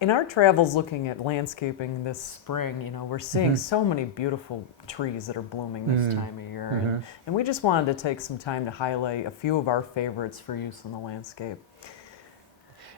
In our travels looking at landscaping this spring, we're seeing so many beautiful trees that are blooming this time of year. And we just wanted to take some time to highlight a few of our favorites for use in the landscape.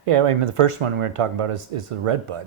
Yeah, I mean, the first one we're going to talk about is the redbud.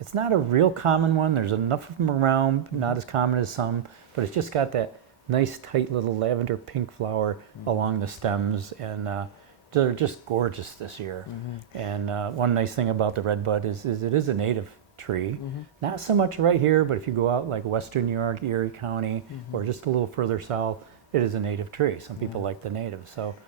It's not a real common one. There's enough of them around, not as common as some, but it's just got that nice, tight little lavender pink flower along the stems, and they're just gorgeous this year. And one nice thing about the redbud is it is a native tree. Not so much right here, but if you go out like western New York, Erie County, or just a little further south, it is a native tree. Some people like the native.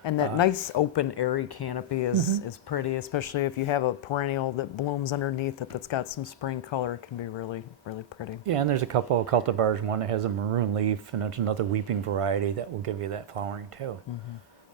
And that nice open airy canopy is pretty, especially if you have a perennial that blooms underneath it that's got some spring color. It can be really, really pretty. Yeah, and there's a couple of cultivars. One that has a maroon leaf, and there's another weeping variety that will give you that flowering too.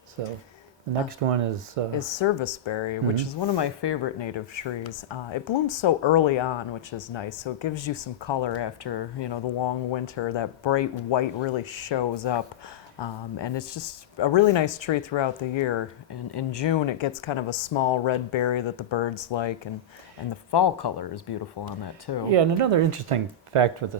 So the next one is Serviceberry, which is one of my favorite native trees. It blooms so early on, which is nice. So it gives you some color after the long winter. That bright white really shows up. And it's just a really nice tree throughout the year. And in June, it gets kind of a small red berry that the birds like, and the fall color is beautiful on that too. Yeah, and another interesting fact with the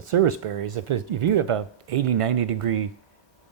serviceberry is if you have a 80, 90 degree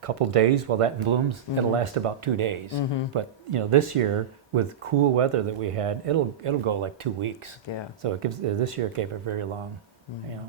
couple days while that blooms, it'll last about 2 days. But this year with cool weather that we had, it'll go like 2 weeks. Yeah. So it gives this year it gave a very long,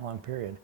long period.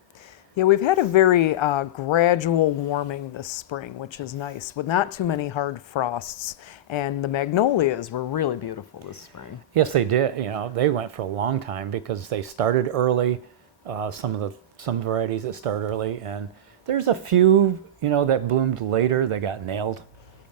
Yeah, we've had a very gradual warming this spring, which is nice, with not too many hard frosts. And the magnolias were really beautiful this spring. Yes, they did. They went for a long time because they started early. Some varieties that start early, and there's a few that bloomed later. They got nailed,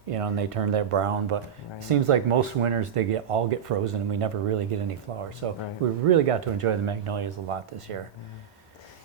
and they turned that brown. But it seems like most winters they all get frozen, and we never really get any flowers. So we really got to enjoy the magnolias a lot this year.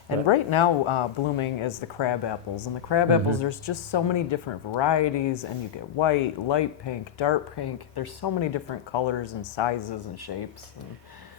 And right now, blooming is the crabapples. And the crabapples, there's just so many different varieties, and you get white, light pink, dark pink. There's so many different colors and sizes and shapes.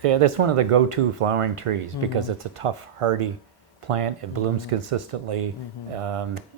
Yeah, that's one of the go-to flowering trees because it's a tough, hardy plant. It blooms consistently,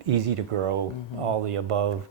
easy to grow, all the above.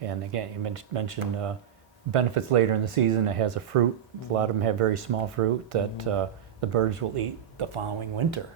And again, you mentioned benefits later in the season. It has a fruit. A lot of them have very small fruit that the birds will eat the following winter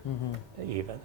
even.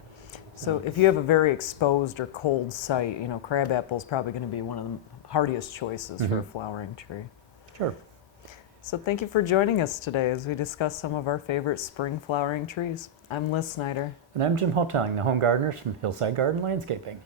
So if you have a very exposed or cold site, crabapple is probably going to be one of the hardiest choices for a flowering tree. Sure. So thank you for joining us today as we discuss some of our favorite spring flowering trees. I'm Liz Snyder. And I'm Jim Hotelling, the home gardeners from Hillside Garden Landscaping.